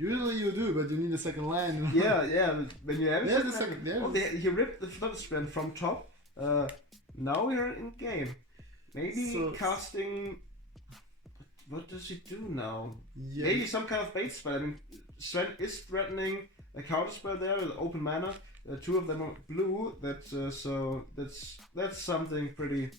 Usually you do, but you need a second land. yeah. When you have a second, he ripped the Flood Strand from top. Now we are in game. Maybe casting. What does he do now? Yeah. Maybe some kind of bait spell. I mean, Sven is threatening a counter spell there with open mana. Two of them are blue. That's something pretty.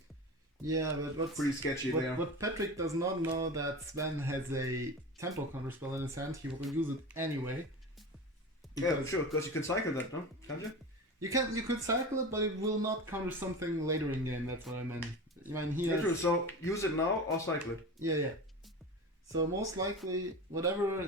Yeah, but what's pretty sketchy there. But Patrick does not know that Sven has a temple counterspell in his hand. He will use it anyway. Yeah, sure, because you can cycle that, no? Can't you? You could cycle it, but it will not counter something later in game. That's what I meant. True. So use it now or cycle it. Yeah. So most likely, whatever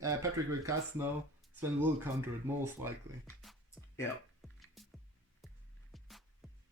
Patrick will cast now, Sven will counter it most likely. Yeah.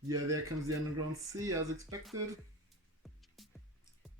Yeah, there comes the Underground Sea as expected.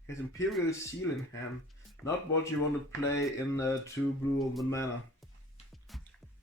Has Imperial Seal in hand. Not what you want to play in 2 blue open mana.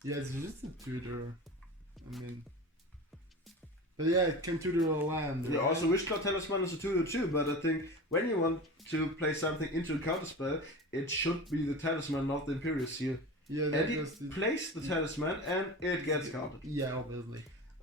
Yeah, it's just a tutor. But yeah, it can tutor a land. Yeah, right? Also Wishclaw Talisman is a tutor too, but I think when you want to play something into a counterspell, it should be the Talisman, not the Imperial Seal. Yeah, and he plays the Talisman and it gets countered. Yeah,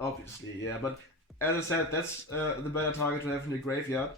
Obviously, yeah, but as I said, that's the better target to have in the graveyard,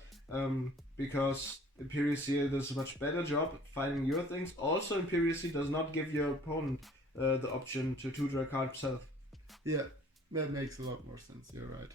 because Imperial Seal does a much better job finding your things. Also, Imperial Seal does not give your opponent the option to tutor a card himself. Yeah, that makes a lot more sense, you're right.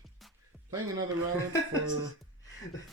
Playing another round for...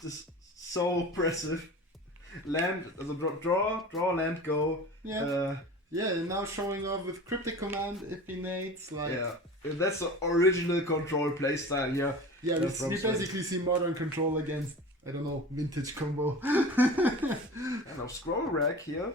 Just so oppressive. Land, draw, land, go. Yeah. And now showing off with Cryptic Command if he nates, like... Yeah, that's the original control playstyle, yeah. Yeah, we basically see modern control against, I don't know, vintage combo. And now scroll rack here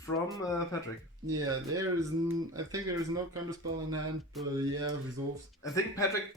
from Patrick. Yeah, I think there is no counterspell in hand, but yeah, resolves. I think Patrick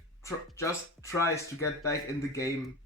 just tries to get back in the game.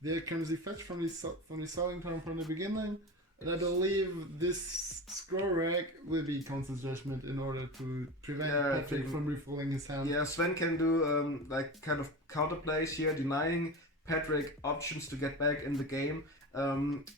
There comes the fetch from the solving turn from the beginning. And I believe this scroll rack will be Council's Judgment in order to prevent Patrick from refilling his hand. Yeah, Sven can do like kind of counterplays here, denying Patrick options to get back in the game.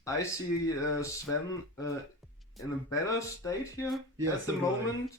I see Sven in a better state here at the moment.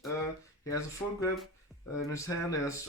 He has a full grip in his hand, he has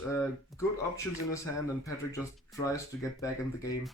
good options in his hand, and Patrick just tries to get back in the game.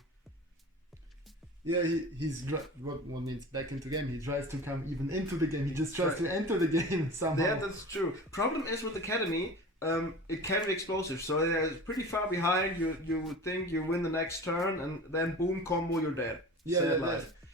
Yeah, he's what one means back into the game. He tries to come even into the game. He just tries to enter the game somehow. Yeah, that's true. Problem is with Academy, it can be explosive. So it's pretty far behind. You would think you win the next turn, and then boom combo, you're dead. Yeah,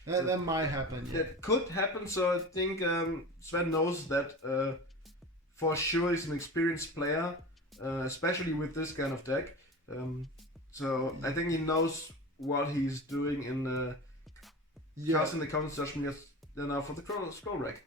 that might happen. Yeah. That could happen. So I think Sven knows that for sure. He's an experienced player, especially with this kind of deck. I think he knows what he's doing in the in the comment session just now for the scroll rack.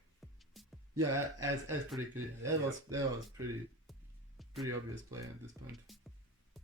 Yeah, as predicted. Yeah, that was pretty obvious play at this point.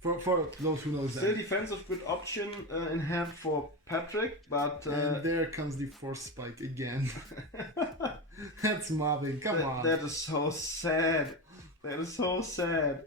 For those who know Still that. defensive good option in hand for Patrick, but and there comes the force spike again. That's mobbing. Come on. That is so sad. That is so sad.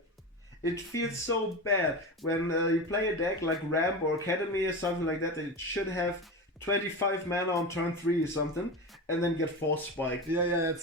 It feels so bad when you play a deck like Ramp or Academy or something like that. It should have 25 mana on turn 3 or something, and then get force spiked. Yeah,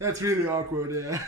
that's really awkward. Yeah.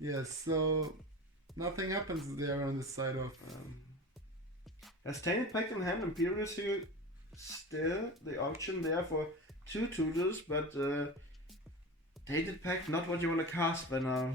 Yeah. So nothing happens there on the side of. Has Tainted Pact in hand, Imperius here still the option there for 2 tutors, but Tainted Pact not what you want to cast by now.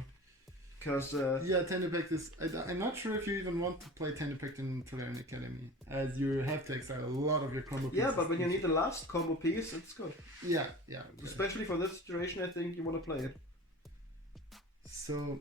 Because Tainted Pact is. I'm not sure if you even want to play Tainted Pact in Tolarian Academy, as you have to exile a lot of your combo pieces. Yeah, but when you need the last combo piece, it's good. Yeah. Okay. Especially for this situation, I think you want to play it. So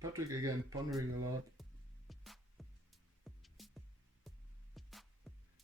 Patrick again pondering a lot.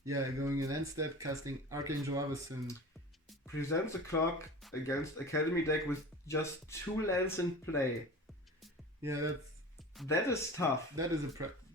Yeah, going in instead, casting Archangel Avacyn. Presents a clock against Academy deck with just 2 lands in play. Yeah, that is tough. That is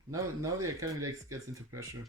now the Academy deck gets into pressure.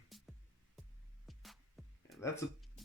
Yeah,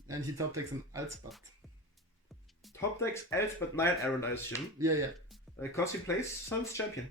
and he top decks an Altspot. Top decks Elspeth Night Aaron, I assume. Yeah. Because he plays Sun's Champion.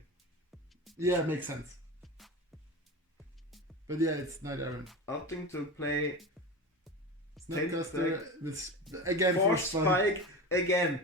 Yeah, makes sense. But yeah, it's Night Aaron. Opting to play Snapcaster with again Force Spike again.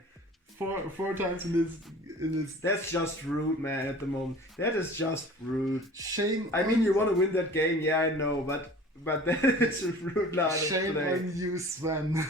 Four times in this. That's just rude, man. At the moment, that is just rude. Shame. I mean, you want to win that game, yeah, I know, but that is a rude line. Shame on you, Sven.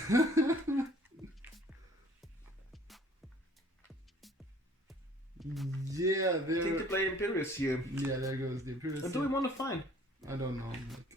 Yeah, I think to play Imperius here. Yeah, there goes the Imperius. What do we want to find? I don't know,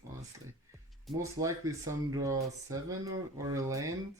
honestly. Most likely some draw 7 or a land.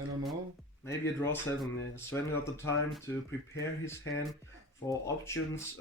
I don't know. Maybe a draw 7. Yeah. Sven got the time to prepare his hand for options.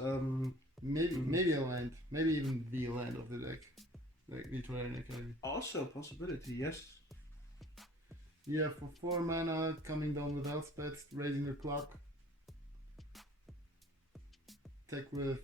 Maybe a land. Maybe even the land of the deck. Like the Tolarian Academy. Also a possibility, yes. Yeah, for 4 mana, coming down with Elspeth, raising the clock. Attack with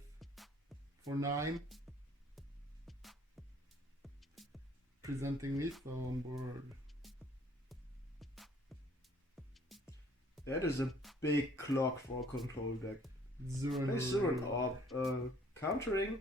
for 9. Presenting lethal on board. That is a big clock for a control deck. Zuran Orb. Countering.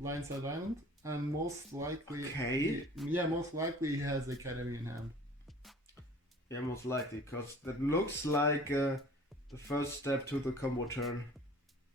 Lineside Island. And most likely... Okay. Most likely he has Academy in hand. Yeah, most likely. Because that looks like the first step to the combo turn.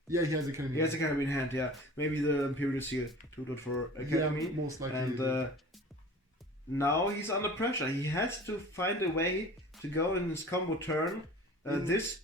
Yeah, he has Academy. He has Academy in hand, yeah. Maybe the Imperius here tutored for Academy. Yeah, most likely. And now he's under pressure. He has to find a way to go in his combo turn. This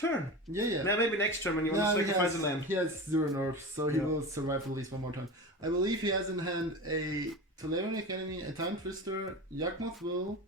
turn. Yeah. Now maybe next turn when you want to sacrifice a land. He has Zuran Orbs, so he will survive at least one more turn. I believe he has in hand a Tolarian Academy, a Time Twister, Yakmoth Will,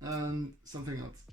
and something else.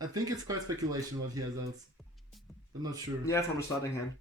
I think it's quite speculation what he has else. I'm not sure. Yeah, from the starting hand.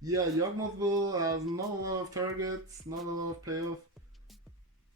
Yeah, Yawgmoth Will has not a lot of targets, not a lot of payoff.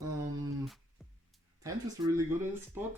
Time Twister really good at this spot.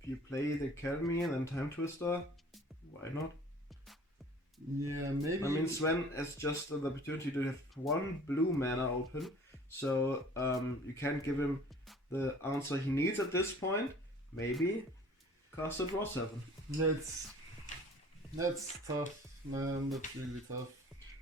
If you play the Academy and then Time Twister, why not? Yeah, maybe. I mean, Sven has just the opportunity to have one blue mana open, so you can't give him the answer he needs at this point. Maybe cast a draw 7. That's tough, man. That's really tough.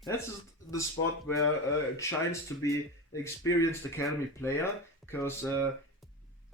That's the spot where it shines to be experienced academy player, because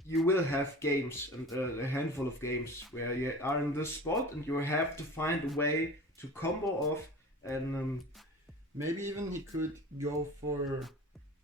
you will have games and a handful of games where you are in this spot and you have to find a way to combo off and maybe even he could go for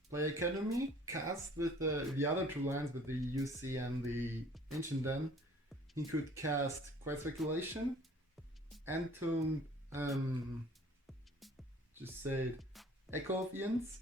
play academy, cast with the other two lands with the UC and the Ancient Den. He could cast Quiet Speculation, Entomb, just say Echo of Ians,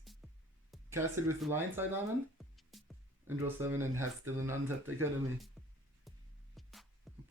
cast it with the Lion Side Island, and draw 7 and has still an untapped academy.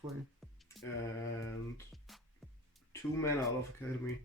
Play. and 2 mana out of academy.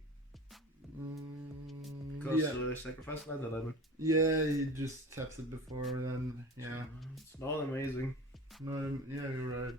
Because sacrifice land element. Yeah, he just taps it before then. Yeah. It's not amazing. No, yeah, you're right.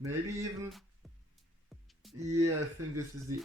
Maybe even. Yeah, I think this is the.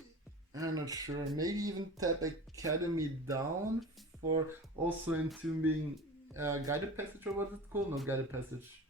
I'm not sure. Maybe even tap Academy down for also entombing Guided Passage, or what's it called? No, Guided Passage.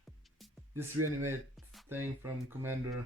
This reanimate thing from Commander.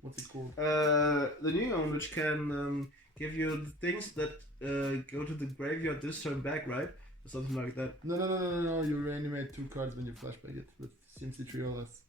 What's it called? The new one, which can give you the things that go to the graveyard this turn back, right? Or something like that. No. You reanimate 2 cards when you flashback it with CMC Triolas.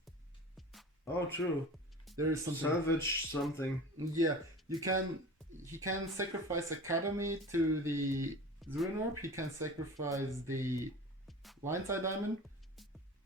Oh, true. There is something. Salvage something. Yeah, you can. He can sacrifice Academy to the Zurin Orb. He can sacrifice the Lion Side Diamond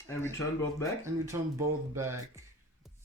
And return both back? and return both back.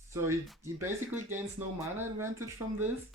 So he basically gains no mana advantage from this,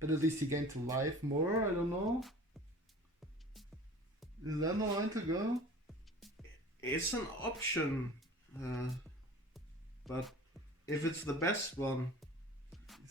but at least he gained to life more. I don't know. Is that the line to go? It's an option. But if it's the best one,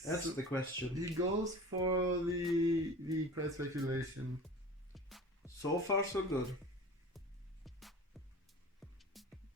that's the question. He goes for the Quiet Speculation. So far, so good.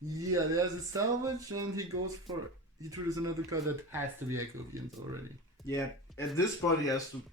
Yeah, there's a salvage, and he goes for. He triggers another card that has to be Echo of Ians already. Yeah, at this point, it has to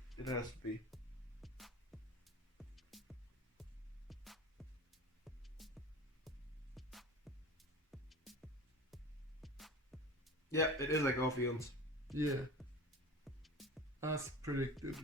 be. Yeah, it is like Ophions. Yeah. As predicted.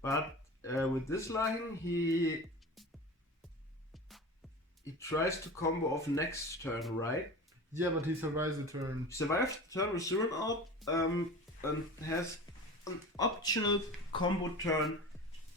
But with this line, he tries to combo off next turn, right? Yeah, but he survives the turn. He survives the turn with Zurin Orb and has an optional combo turn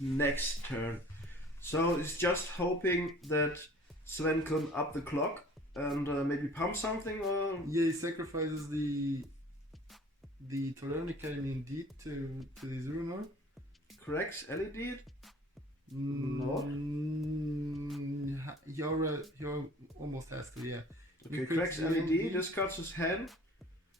next turn. So he's just hoping that Sven can up the clock and maybe pump something or... Yeah, he sacrifices the Tolerant Academy indeed to the Zurunor. Cracks LED? No. He almost has to, yeah. Okay, cracks LED, discards his hand.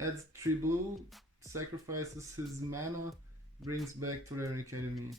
Adds 3 blue, sacrifices his mana, brings back Tolerant Academy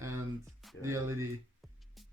and the LED.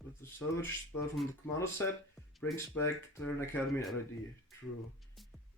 With the salvage spell from the commander set, brings back Tolerant Academy and LED. True.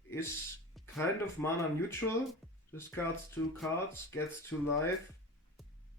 Is kind of mana neutral. Discards 2 cards, gets 2 life.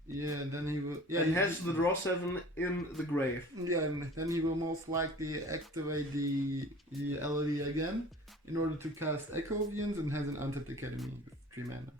Yeah, and then he will. Yeah, and has the draw 7 in the grave. Yeah, and then he will most likely activate the LED again in order to cast Echo of Ians and has an untapped Academy with 3 mana.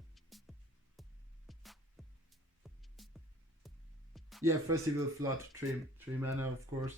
Yeah, first he will flood 3 mana, of course.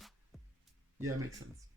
Yeah, makes sense.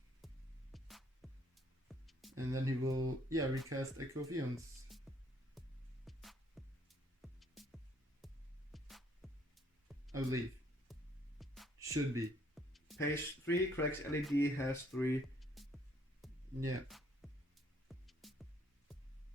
And then he will, recast Echo of Ians. I believe. Should be. Pays 3, cracks LED, has 3. Yeah.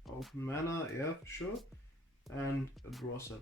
Open mana, yeah, sure. And a draw 7.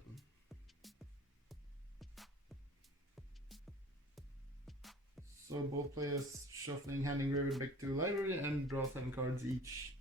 So both players shuffling hand engraver back to library and draw 7 cards each.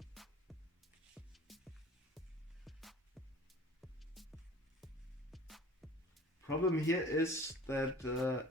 Problem here is that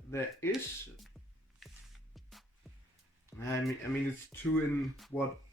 there is. I mean it's 2 in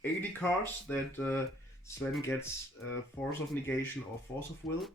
80 cards that Sven gets Force of Negation or Force of Will.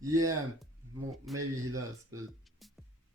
Yeah, maybe he does, but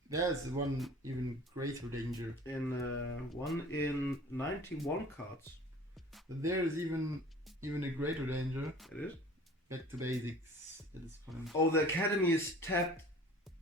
there's one even greater danger. One in 91 cards. But there's even a greater danger. It is? Back to basics at this point. Oh, the Academy is tapped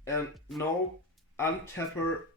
and no untapper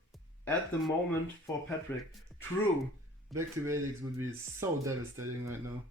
at the moment for Patrick. True. Back to basics would be so devastating right now.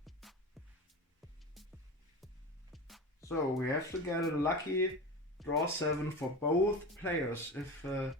So we have to get a lucky draw 7 for both players. If the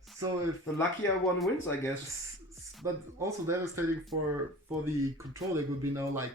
luckier one wins, I guess. But also devastating for the control deck would be now like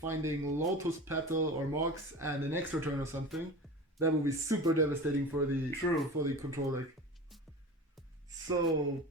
finding Lotus Petal or Mox and an extra turn or something. That would be super devastating for the control deck. So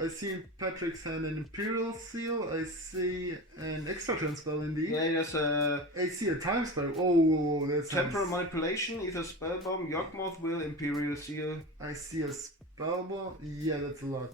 I see Patrick's hand an Imperial Seal. I see an extra turn spell indeed. Yeah, there's a... I see a time spell. Oh, that's... Temporal Manipulation, either Spellbomb, Yawgmoth Will, Imperial Seal. I see a Spellbomb. Yeah, that's a lot.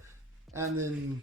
And in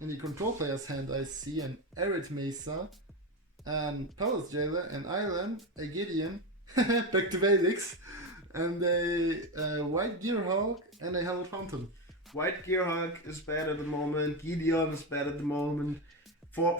the control player's hand, I see an Arid Mesa, and Palace Jailer, an Island, a Gideon, back to basics, and a White Gearhulk, and a Hallowed Fountain. White Gearhulk is bad at the moment. Gideon is bad at the moment. For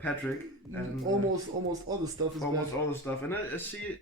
Patrick. And, almost all the stuff is almost bad. all the stuff. And I see.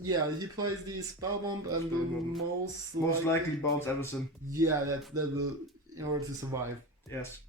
Yeah, he plays the Spellbomb and the most likely bounce Everson. Yeah, that will in order to survive. Yes.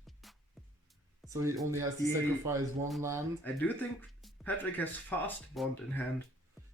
So he only has to sacrifice one land. I do think Patrick has Fast Bond in hand.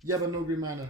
Yeah, but no green mana.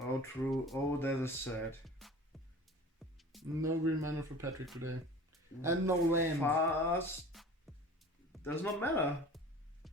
Oh, true. Oh, that is sad. No green mana for Patrick today. And no land. Fast does not matter.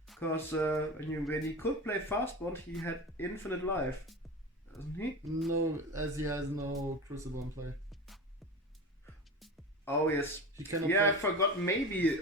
Because when he could play Fast Bond, he had infinite life. Doesn't he? No, as he has no Crucible in play. Oh, yes. He cannot yeah, play. I forgot maybe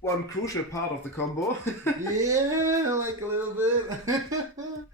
one crucial part of the combo. Yeah, like a little bit.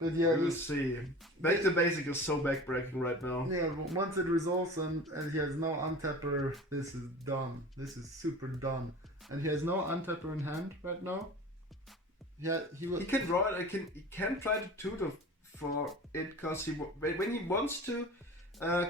But yeah, we'll see. Back to basic is so backbreaking right now. Yeah, once it resolves and he has no untapper, this is done. This is super done. And he has no untapper in hand right now. Yeah, he can draw it. He can try to tutor for it because when he wants to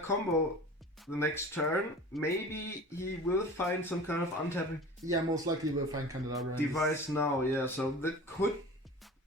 combo the next turn, maybe he will find some kind of untapping. Yeah, most likely we'll find Candelabra device now. Yeah, so that could.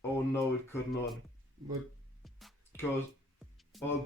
Oh no, it could not. But because all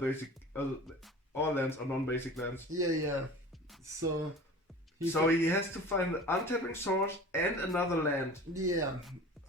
lands are non-basic lands. Yeah. So he has to find an untapping source and another land. Yeah.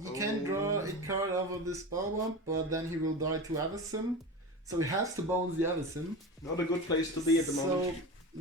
He can draw a card out of this Spellbomb, but then he will die to Avacyn. So he has to bones the Avacyn. Not a good place to be at the moment.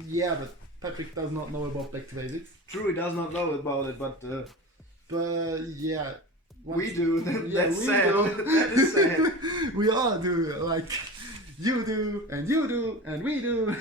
Yeah, but Patrick does not know about Back to Basics. True, he does not know about it, but yeah. We do. That's sad. That is sad. We all do. Like, you do, and you do, and we do.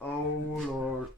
Oh lord.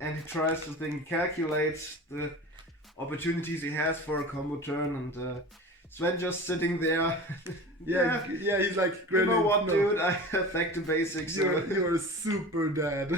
And he tries to think, calculates the opportunities he has for a combo turn, and Sven just sitting there. yeah, he's like, you know what, dude? I have back to basics. You're super dead.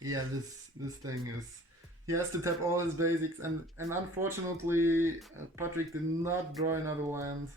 Yeah, this thing is. He has to tap all his basics, and unfortunately, Patrick did not draw another land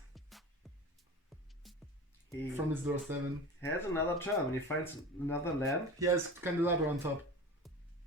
from his draw 7. He has another turn when he finds another land. He has Candelabra on top.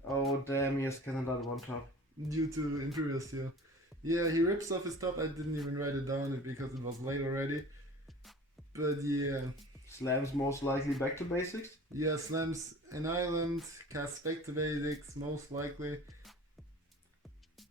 Oh damn, he has Candelabra on top. Due to Imperial Steel. Yeah, he rips off his top. I didn't even write it down because it was late already. But yeah. Slams most likely back to basics? Yeah, slams an island, casts back to basics, most likely.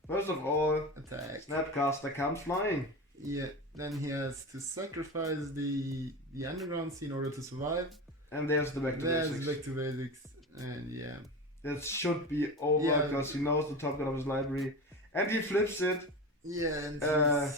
First of all, attack. Snapcaster comes flying. Yeah, then he has to sacrifice the underground sea in order to survive. And there's the back to basics. Back to basics, and yeah. That should be over because he knows the top card of his library. And he flips it. Yeah, and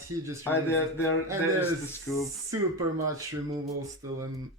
he just there's the scoop. Super much removal still in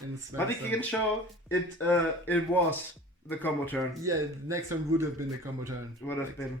Sven's. But he can show it was the combo turn. Yeah, next turn would have been the combo turn. Would have been.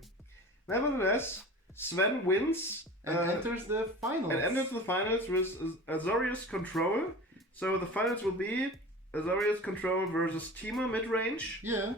Nevertheless, Sven wins and enters the finals. And enters the finals with Azorius Control. So the finals will be Azorius Control versus Teemo mid-range. Yeah.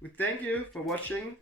We thank you for watching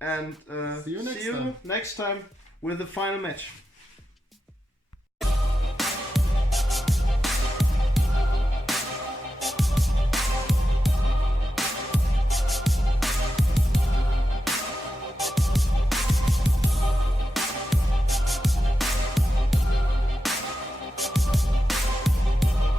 and see you next time. Next time with the final match.